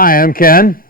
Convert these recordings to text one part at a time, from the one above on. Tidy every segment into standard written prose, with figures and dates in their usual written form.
Hi, I'm Ken.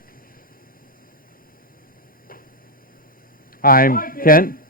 I'm Ken.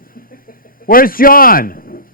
Where's John?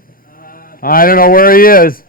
I don't know where he is.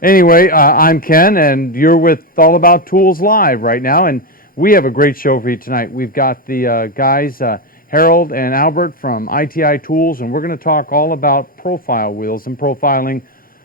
Anyway, I'm Ken, and you're with All About Tools Live right now, and we have a great show for you tonight. We've got the guys, Harold and Albert from ITI Tools, and we're going to talk all about profile wheels and profiling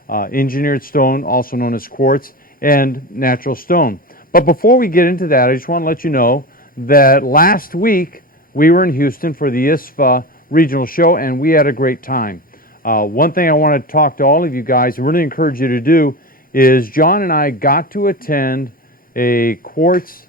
engineered stone, also known as quartz, and natural stone. But before we get into that, I just want to let you know that last week we were in Houston for the ISFA regional show, and we had a great time. One thing I want to talk to all of you guys and really encourage you to do is John and I got to attend a quartz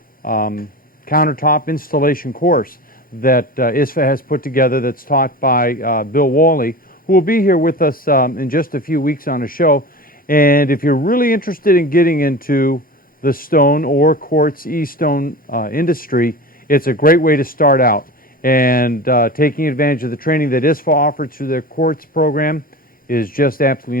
countertop installation course that ISFA has put together that's taught by Bill Wally, who will be here with us in just a few weeks on a show. And if you're really interested in getting into the stone or quartz e-stone industry, it's a great way to start out. And taking advantage of the training that ISFA offers through their quartz program is just absolutely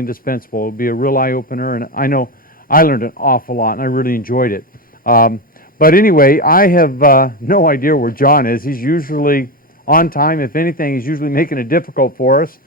indispensable. It'll be a real eye-opener, and I know I learned an awful lot, and I really enjoyed it. But anyway, I have no idea where John is. He's usually on time. If anything, he's usually making it difficult for us.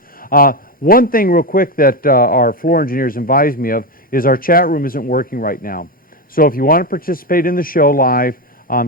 One thing real quick that our floor engineers advised me of is our chat room isn't working right now. So if you want to participate in the show live,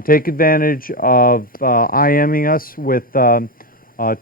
take advantage of IMing us with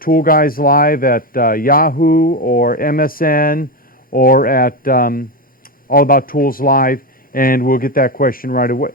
Tool Guys Live at Yahoo or MSN or at All About Tools Live, and we'll get that question right away.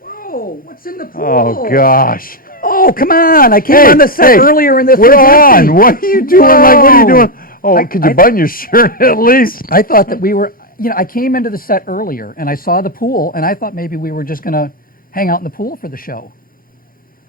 Whoa, what's in the pool? Oh, gosh. Oh, come on. I came on the set earlier in this. We're on. What are you doing? Whoa. Like, what are you doing? Oh, could you button your shirt at least? I thought that we were, I came into the set earlier, and I saw the pool, and I thought maybe we were just going to hang out in the pool for the show.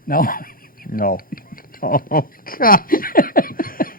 No? No. Oh, God.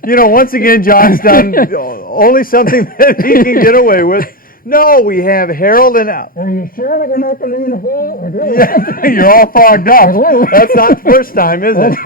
Once again, John's done only something that he can get away with. No, we have Harold and Al. Are you sure they're not going to be in the pool? Yeah, you're all fogged up. That's not the first time, is it?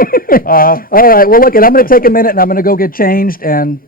All right, well, look, I'm going to take a minute, and I'm going to go get changed, and,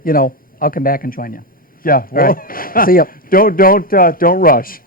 I'll come back and join you. Yeah. Well, right. See ya. Don't rush.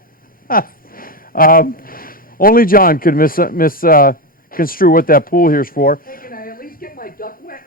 Only John could misconstrue what that pool here's for. Hey, can I at least get my duck wet?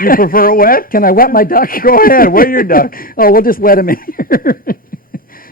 You prefer it wet? Can I wet my duck? Go ahead, wet your duck. Oh, we'll just wet him in here.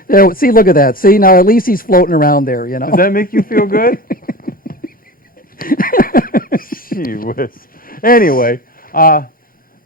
There, see, look at that. See, now at least he's floating around there, Does that make you feel good? Gee whiz. Anyway,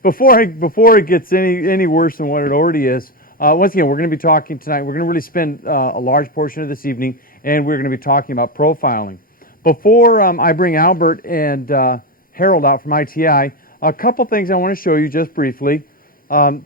before it gets any worse than what it already is, once again, we're going to be talking tonight. We're going to really spend a large portion of this evening, and we're going to be talking about profiling. Before I bring Albert and Harold out from ITI, a couple things I want to show you just briefly.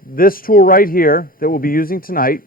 This tool right here that we'll be using tonight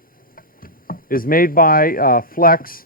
is made by Flex,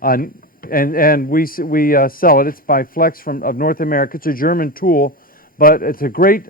and we sell it. It's by Flex of North America. It's a German tool, but it's a great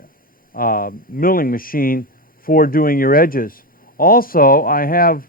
milling machine for doing your edges. Also, I have,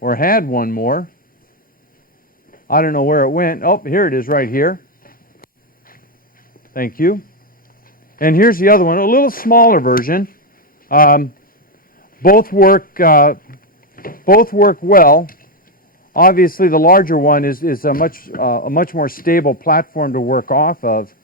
or had one more. I don't know where it went. Oh, here it is right here. Thank you. And here's the other one, a little smaller version. Both work well. Obviously, the larger one is a much more stable platform to work off of.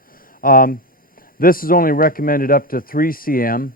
This is only recommended up to 3 cm.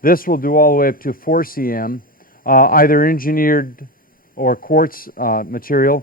This will do all the way up to 4 cm, either engineered or quartz material.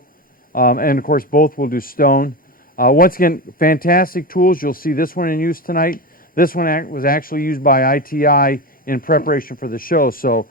And, of course, both will do stone. Once again, fantastic tools. You'll see this one in use tonight. This one was actually used by ITI in preparation for the show. So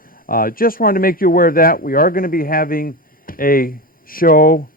just wanted to make you aware of that. We are going to be having a show,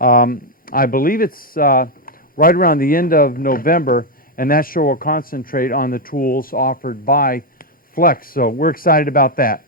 I believe it's right around the end of November, and that show will concentrate on the tools offered by Flex. So we're excited about that.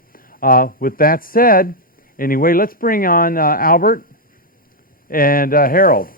With that said, anyway, let's bring on Albert and Harold.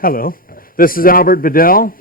Hello. This is Albert Bedell.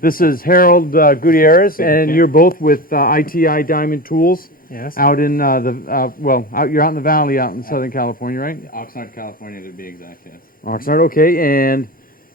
This is Harold Gutierrez, and you're both with ITI Diamond Tools. Yes. Out in you're out in the valley, out in Southern California, right? Oxnard, California, to be exact. Yes. Oxnard, okay, and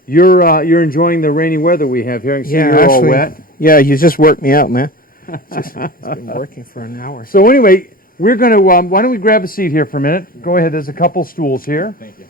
you're enjoying the rainy weather we have here. I can see you're actually, all wet. Yeah, you just worked me out, man. It's been working for an hour. So anyway, we're going to, why don't we grab a seat here for a minute? Go ahead, there's a couple stools here. Thank you.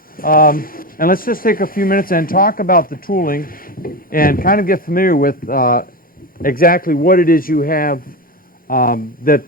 And let's just take a few minutes and talk about the tooling and kind of get familiar with exactly what it is you have that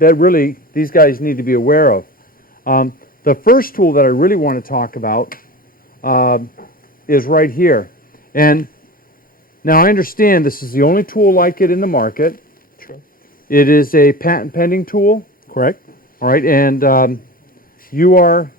really these guys need to be aware of. The first tool that I really want to talk about is right here. And now I understand this is the only tool like it in the market. True. It is a patent pending tool. Correct. All right, and you are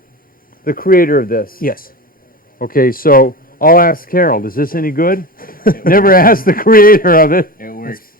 the creator of this. Yes. Okay, so I'll ask Carol, is this any good? Never asked the creator of it. It works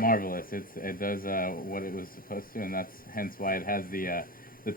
marvelous. It does what it was supposed to, and that's hence why it has the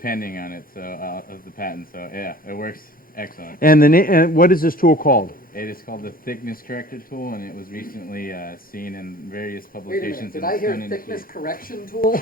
pending on it, so of the patent. So yeah, it works excellent. And and what is this tool called? It is called the thickness corrector tool, and it was recently seen in various Wait a publications. minute, did in I the hear stone thickness industry. correction tool?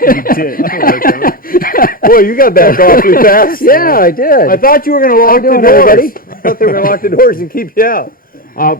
You did. Boy, you got back awfully fast. Yeah, I did. I thought you were going to lock the doing, doors. everybody? I thought they were going to lock the doors and keep you out.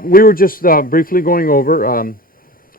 We were just briefly going over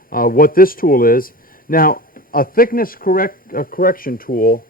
what this tool is. Now, a thickness correction tool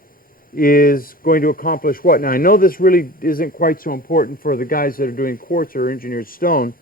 is going to accomplish what? Now, I know this really isn't quite so important for the guys that are doing quartz or engineered stone,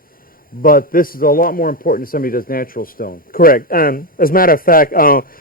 but this is a lot more important to somebody who does natural stone. Correct. As a matter of fact,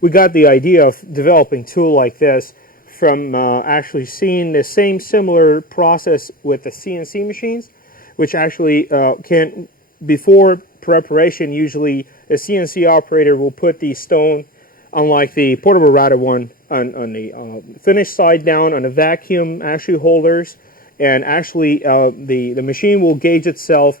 we got the idea of developing a tool like this from actually seeing the same similar process with the CNC machines, which actually can, before preparation, usually a CNC operator will put the stone, unlike the portable router one, on the finished side down on a vacuum actually holders, and actually the machine will gauge itself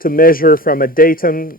to measure from a datum,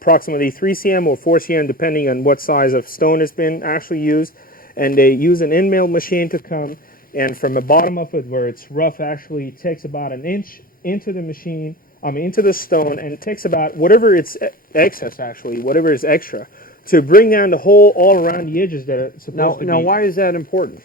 approximately 3 cm or 4 cm, depending on what size of stone has been actually used. And they use an end mill machine to come, and from the bottom of it where it's rough, actually takes about an inch into the machine, into the stone, and it takes about whatever it's excess, actually, whatever is extra, to bring down the hole all around the edges that are supposed to be. Now, why is that important?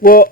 Well,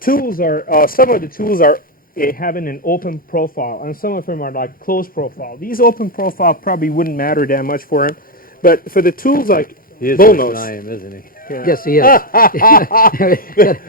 tools are, some of the tools are having an open profile, and some of them are like closed profile. These open profile probably wouldn't matter that much for him, but for the tools like He is bull worse than nose, I am, isn't he? Yes, he is.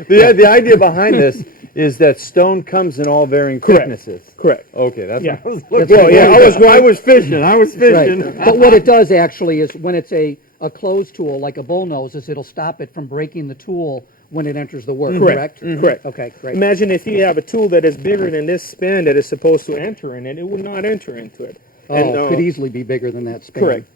The idea behind this is that stone comes in all varying Correct. thicknesses. correct. Okay, that's Yeah. what I was looking Well, for. yeah, I was fishing. Right. But what it does actually is when it's a closed tool, like a bullnose, is it'll stop it from breaking the tool when it enters the work, Correct. correct? Correct. Okay, great. Imagine if you have a tool that is bigger than this span that is supposed to enter in it, it would not enter into it. Oh, could easily be bigger than that span. Correct,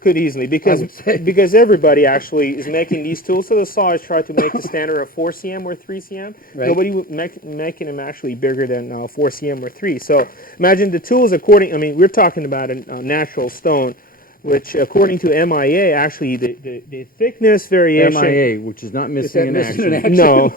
could easily, because would say. because everybody actually is making these tools to the size, try to make the standard of 4 cm or 3 cm. Right. Nobody would making them actually bigger than 4 cm or 3. So imagine the tools according. I mean, we're talking about a natural stone, which according to MIA, actually the thickness variation. MIA, which is not Is that missing in missing action. in action? No,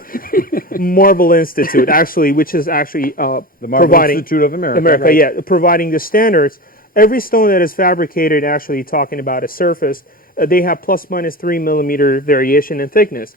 Marble Institute actually, which is actually The Marble providing Institute of America. America, Right. yeah, providing the standards. Every stone that is fabricated, actually talking about a surface, they have plus minus 3 millimeter variation in thickness.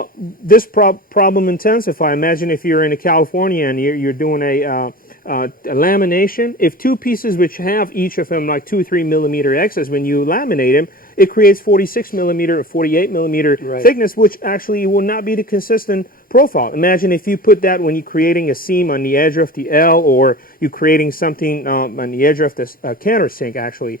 This problem intensify. Imagine if you're in California and you're doing a lamination. If two pieces which have each of them like 2-3 millimeter excess, when you laminate them, it creates 46 millimeter or 48 millimeter Right. thickness, which actually will not be the consistent profile. Imagine if you put that when you're creating a seam on the edge of the L, or you're creating something on the edge of the countersink. Actually,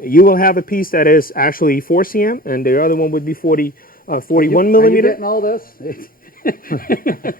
you will have a piece that is actually 4 cm, and the other one would be 41 Are you millimeter. getting all this?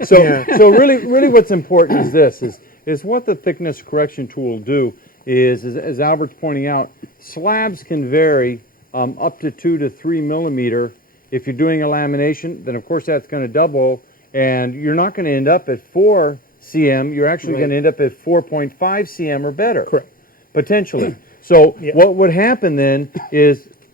So, so really, what's important is this: is what the thickness correction tool will do is, as Albert's pointing out, slabs can vary up to 2 to 3 millimeter. If you're doing a lamination, then of course that's going to double, and you're not going to end up at 4 cm. You're actually Right. going to end up at 4.5 cm or better, Correct. potentially. So Yeah. what would happen then is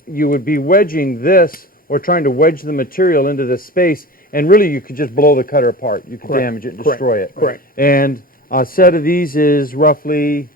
you would be wedging this, or trying to wedge the material into this space, and really you could just blow the cutter apart. You could Correct. damage it and Correct. destroy it. Correct. And a set of these is roughly,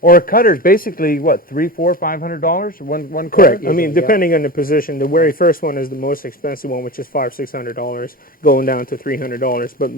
or a cutter is basically what, $300, $400, $500? One cutter? Correct. I mean, depending on the position, the very first one is the most expensive one, which is $500-$600, going down to $300. But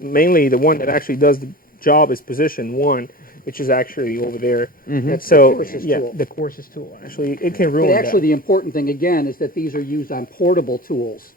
mainly the one that actually does the job is position 1, which is actually over there. That's So the courses yeah, tool. the courses tool. Actually, it can But ruin actually, that. the important thing again is that these are used on portable tools.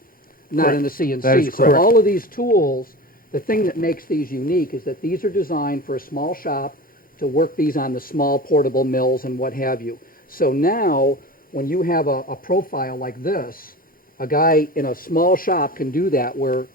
not Correct. in the CNC. That is So correct. all of these tools, the thing that makes these unique is that these are designed for a small shop to work these on the small portable mills and what have you. So now, when you have a profile like this, a guy in a small shop can do that, where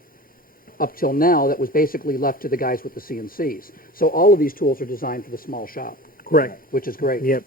up till now that was basically left to the guys with the CNCs. So all of these tools are designed for the small shop, Correct. which is great. Yep.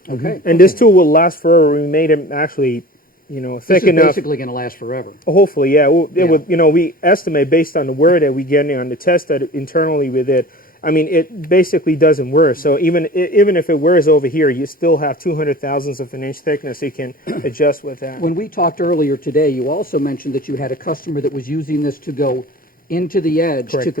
Okay. And this tool will last forever. We made it actually, This thick is enough. basically going to last forever. Hopefully, yeah. It Yeah. would, we estimate based on the wear that we get on the test that internally with it. I mean, it basically doesn't wear. So even if it wears over here, you still have 200 thousandths of an inch thickness. You can adjust with that. When we talked earlier today, you also mentioned that you had a customer that was using this to go into the edge Correct, to to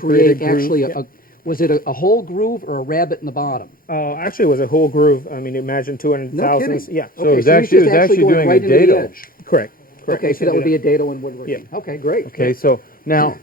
create a create groove, actually yeah. was it a whole groove or a rabbit in the bottom? Actually, it was a whole groove. I mean, imagine 200 No thousandths. kidding. Yeah. So Okay, it was so actually, he's just actually going doing right a into the dado. edge. Correct. Okay, so that would be a dado and woodworking. Yeah. Okay, great. Okay, so now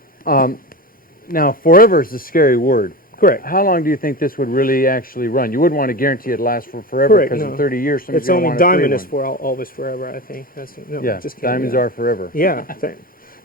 forever is a scary word. Correct. How long do you think this would really actually run? You wouldn't want to guarantee it lasts for forever, Correct, because no. in 30 years, somebody's It's going to only want a diamond free is one. for always forever. I think that's Yeah, just kidding. diamonds Yeah. are forever. Yeah,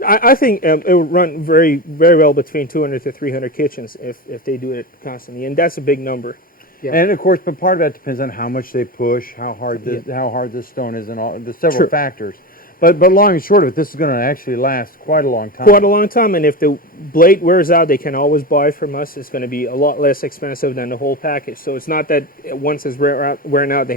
I think it would run very, very well between 200 to 300 kitchens if they do it constantly, and that's a big number. Yeah. And of course, but part of that depends on how much they push, how hard the stone is, and all the several True. factors. But long and short of it, this is going to actually last quite a long time. Quite a long time, and if the blade wears out, they can always buy from us. It's going to be a lot less expensive than the whole package. So it's not that once it's wearing out, they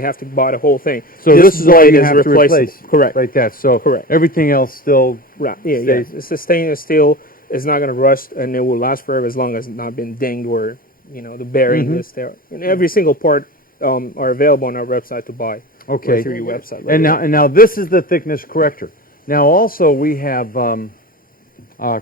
have to buy the whole thing. So this is all blade you have to replaceable. replace. Correct. Right. That. So Correct. everything else still. Right. Yeah. stays. It's a stainless steel. It's not going to rust, and it will last forever as long as it's not been dinged or the bearing Mm-hmm. is there. And every single part are available on our website to buy. Okay. Or through your website. And now this is the thickness corrector. Now also we have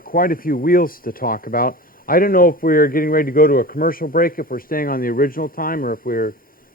quite a few wheels to talk about. I don't know if we're getting ready to go to a commercial break, if we're staying on the original time, or if we're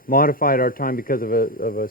modified our time because of a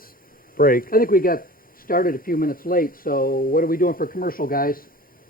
break. I think we got started a few minutes late, so what are we doing for commercial, guys?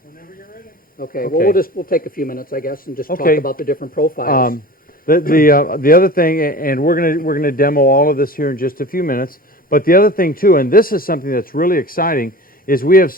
Whenever you're ready. Okay, well, Okay. we'll take a few minutes, I guess, and just talk Okay. about the different profiles. The other thing, and we're gonna demo all of this here in just a few minutes. But the other thing too, and this is something that's really exciting, is we have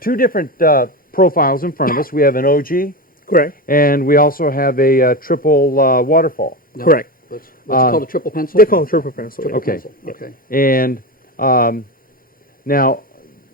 two different profiles in front of us. We have an OG, Correct. and we also have a triple waterfall. No, Correct. What's called a triple pencil? They call them triple pencil. Triple Okay. pencil. Okay. And now,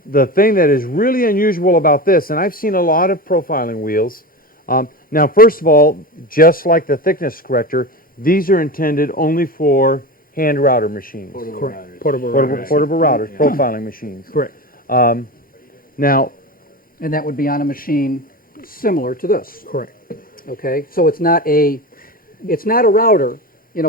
the thing that is really unusual about this, and I've seen a lot of profiling wheels. Now, first of all, just like the thickness corrector, these are intended only for hand router machines, Correct. Portable routers. portable routers, profiling machines. Correct. Now, And that would be on a machine similar to this. Correct. Okay, so it's not a router.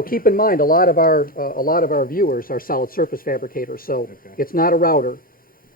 Keep in mind a lot of our viewers are solid surface fabricators, so it's not a router.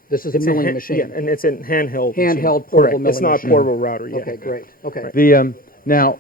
This is a milling machine. Yeah, and it's a handheld. Handheld machine. portable Correct. milling It's not machine. a portable router. Yeah. Okay, great. Okay. the now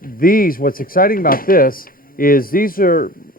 these. What's exciting about this is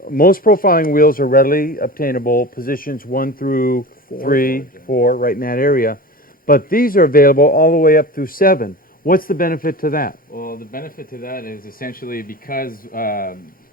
most profiling wheels are readily obtainable, positions 1 through 3, 4, right in that area. But these are available all the way up through 7. What's the benefit to that? Well, the benefit to that is essentially because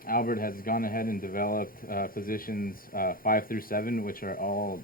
Albert has gone ahead and developed positions 5 through 7, which are all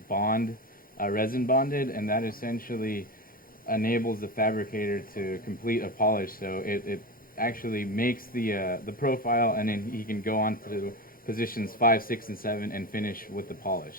resin bonded, and that essentially enables the fabricator to complete a polish. So it actually makes the profile, and then he can go on to positions 5, 6, and 7 and finish with the polish.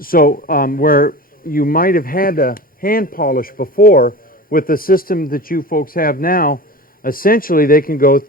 So where you might have had to hand polish before, with the system that you folks have now, essentially they can go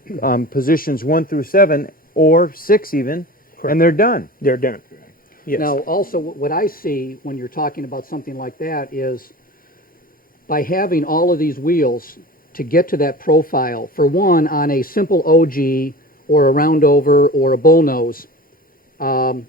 positions 1 through 7 or 6 even, and they're done. They're done. Yes. Now, also, what I see when you're talking about something like that is by having all of these wheels to get to that profile, for one, on a simple OG or a roundover or a bullnose, an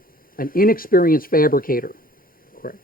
inexperienced fabricator, Correct.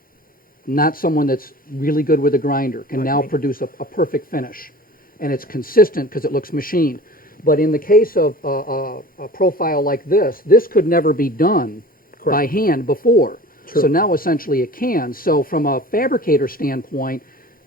not someone that's really good with a grinder, can now produce a perfect finish. And it's consistent because it looks machined. But in the case of a profile like this could never be done by hand before. True. So now essentially it can. So from a fabricator standpoint,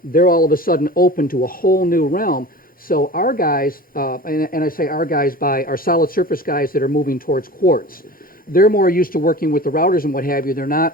they're all of a sudden open to a whole new realm. So our guys, and I say our guys by our solid surface guys that are moving towards quartz, they're more used to working with the routers and what have you. They're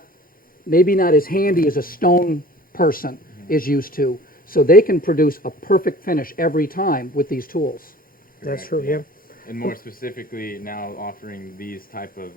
maybe not as handy as a stone person. is used to. So they can produce a perfect finish every time with these tools. That's true. Yeah. And more specifically, now offering these type of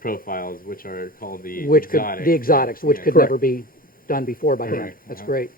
profiles, which are called the exotics, which could Correct. never be done before by hand. Correct. That's Yeah. great.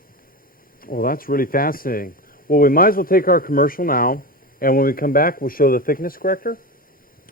Well, that's really fascinating. Well, we might as well take our commercial now, and when we come back, we'll show the thickness corrector.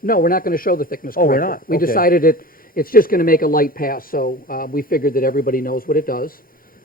No, we're not going to show the thickness Oh, we're corrector. not? We Okay. decided it's just going to make a light pass, so we figured that everybody knows what it does.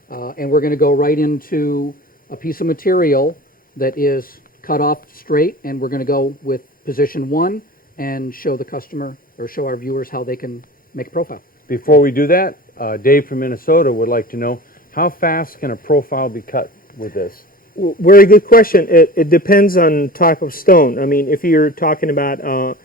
And we're going to go right into a piece of material that is cut off straight, and we're going to go with position 1 and show the customer or show our viewers how they can make a profile. Before we do that, Dave from Minnesota would like to know, how fast can a profile be cut with this? Very good question. It depends on type of stone. I mean, if you're talking about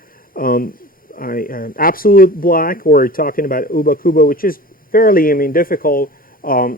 absolute black, or you're talking about uba kuba, which is fairly, difficult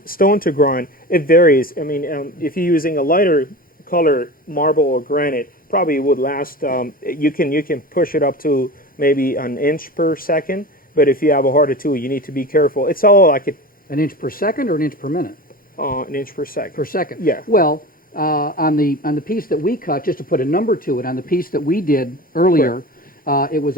stone to grind, it varies. I mean, if you're using a lighter color marble or granite, probably would last. You can push it up to maybe an inch per second. But if you have a harder tool, you need to be careful. It's all like An inch per second or an inch per minute? an inch per second. Per second. Yeah. Well, on the piece that we cut, just to put a number to it, on the piece that we did earlier, it was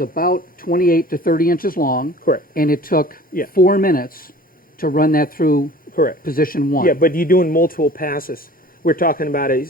about 28 to 30 inches long. Correct. And it took Yeah. 4 minutes to run that through Correct. position 1. Yeah, but you're doing multiple passes. We're talking about a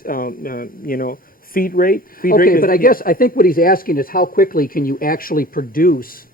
feed rate. Okay, but I think what he's asking is how quickly can you actually produce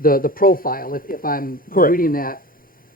the profile, if I'm Correct. reading that,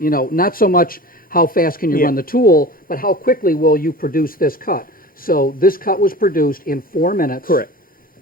not so much how fast can you Yeah. run the tool, but how quickly will you produce this cut. So this cut was produced in 4 minutes. Correct.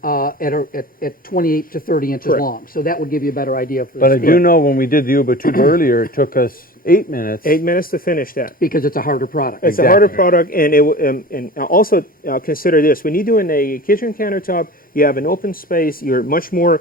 At 28 to 30 inches Correct. long. So that would give you a better idea for the But I speed, do know when we did the Uba Tuba earlier, it took us 8 minutes. 8 minutes to finish that. because it's a harder product. It's a harder product, and also consider this: when you're doing a kitchen countertop, you have an open space. You're much more,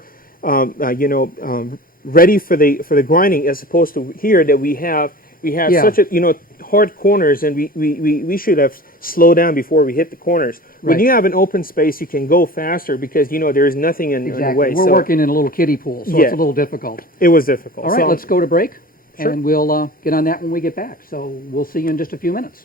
ready for the grinding, as opposed to here that we have Yeah. such a hard corners, and we should have slowed down before we hit the corners. When Right. you have an open space, you can go faster because there is nothing in the Exactly. way. We're So working in a little kiddie pool, so Yeah. it's a little difficult. it was difficult. All right, So- let's go to break, Sure. and we'll get on that when we get back. So we'll see you in just a few minutes.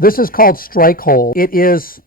This is called Strike Hold. It is.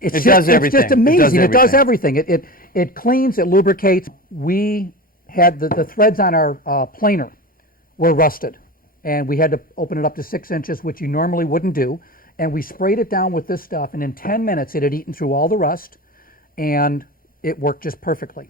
It's It just, does it's everything. just amazing. It It does does everything. It cleans. It lubricates. We had the threads on our planer were rusted, and we had to open it up to 6 inches, which you normally wouldn't do. And we sprayed it down with this stuff, and in 10 minutes it had eaten through all the rust, and it worked just perfectly.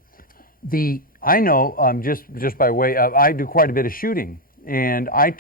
I know, just by way of, I do quite a bit of shooting, and I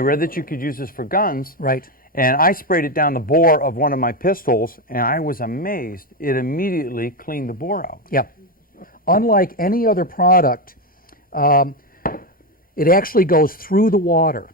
read that you could use this for guns. Right. And I sprayed it down the bore of one of my pistols, and I was amazed. It immediately cleaned the bore out. Yeah. Unlike any other product, it actually goes through the water.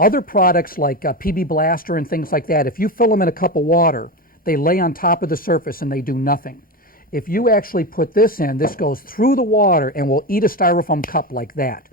Other products like PB Blaster and things like that, if you fill them in a cup of water, they lay on top of the surface and they do nothing. If you actually put this in, this goes through the water and will eat a styrofoam cup like that.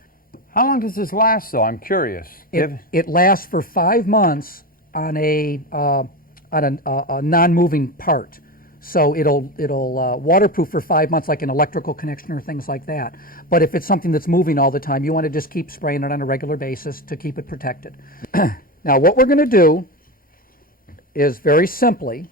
How long does this last, though? I'm curious. It lasts for 5 months on a non-moving part. So it'll waterproof for 5 months, like an electrical connection or things like that. But if it's something that's moving all the time, you want to just keep spraying it on a regular basis to keep it protected. Now, what we're going to do is very simply,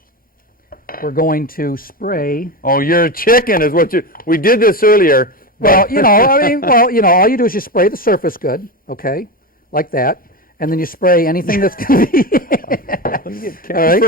we're going to spray. Oh, you're a chicken, is what you. We did this earlier. Well, all you do is you spray the surface good, okay, like that, and then you spray anything that's going to be. Let me get All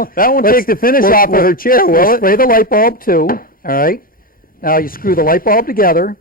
right. That won't take the finish off of her chair, will We'll it? spray the light bulb too. All right. Now you screw the light bulb together,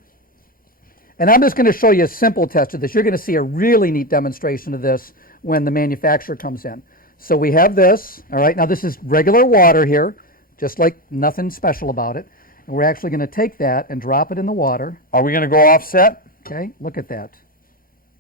and I'm just going to show you a simple test of this. You're going to see a really neat demonstration of this when the manufacturer comes in. So we have this. All right. Now this is regular water here, just like nothing special about it. And we're actually going to take that and drop it in the water. Are we going to go offset? Okay. Look at that.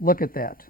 Look at that.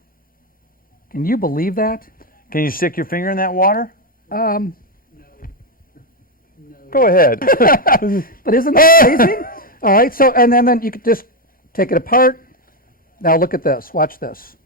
Can you believe that? Can you stick your finger in that water? No. Go ahead. But isn't that amazing? All right, so, and then you could just take it apart. Now look at this. Watch this.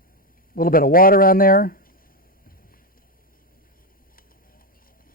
A little bit of water on there.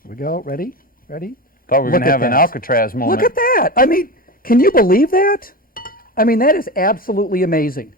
Here we go. Ready? Ready? Thought we were going Look to at have an that. Alcatraz moment. Look at that. I mean, can you believe that? I mean, that is absolutely amazing.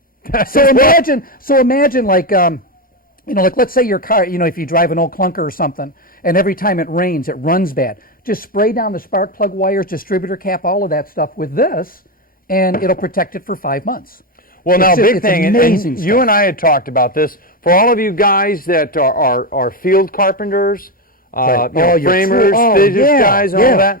So imagine like, like let's say your car, if you drive an old clunker or something, and every time it rains, it runs bad. Just spray down the spark plug wires, distributor cap, all of that stuff with this, and it'll protect it for 5 months. Well, now, big thing, and you stuff. and I had talked about this. For all of you guys that are field carpenters, Right. framers, fidget guys, and all that,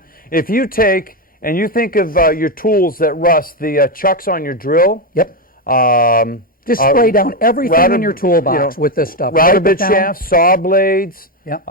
if you take and you think of your tools that rust, the chucks on your drill. Yep. Just spray down everything in your toolbox with this stuff. Router bit shafts, saw blades. Yep.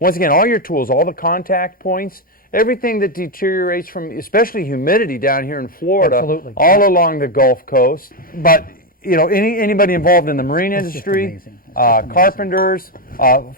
Once again, all your tools, all the contact points, everything that deteriorates from, especially humidity down here in Florida, Absolutely. all along the Gulf Coast. But anybody involved in the marine industry, carpenters,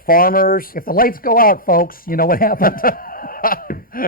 farmers. If the lights go out, folks, you know what happened.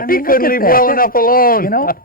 He couldn't leave well enough alone.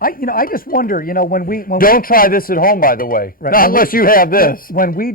I just wonder, when we don't try this at home, by the way. Right. Not unless you have this. When we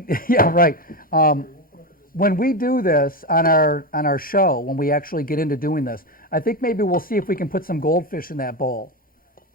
do this on our show, when we actually get into doing this, I think maybe we'll see if we can put some goldfish in that bowl,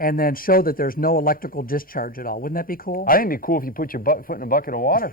and then show that there's no electrical discharge at all. Wouldn't that be cool? I think it'd be cool if you put your foot in a bucket of water.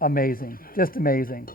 Amazing, just amazing.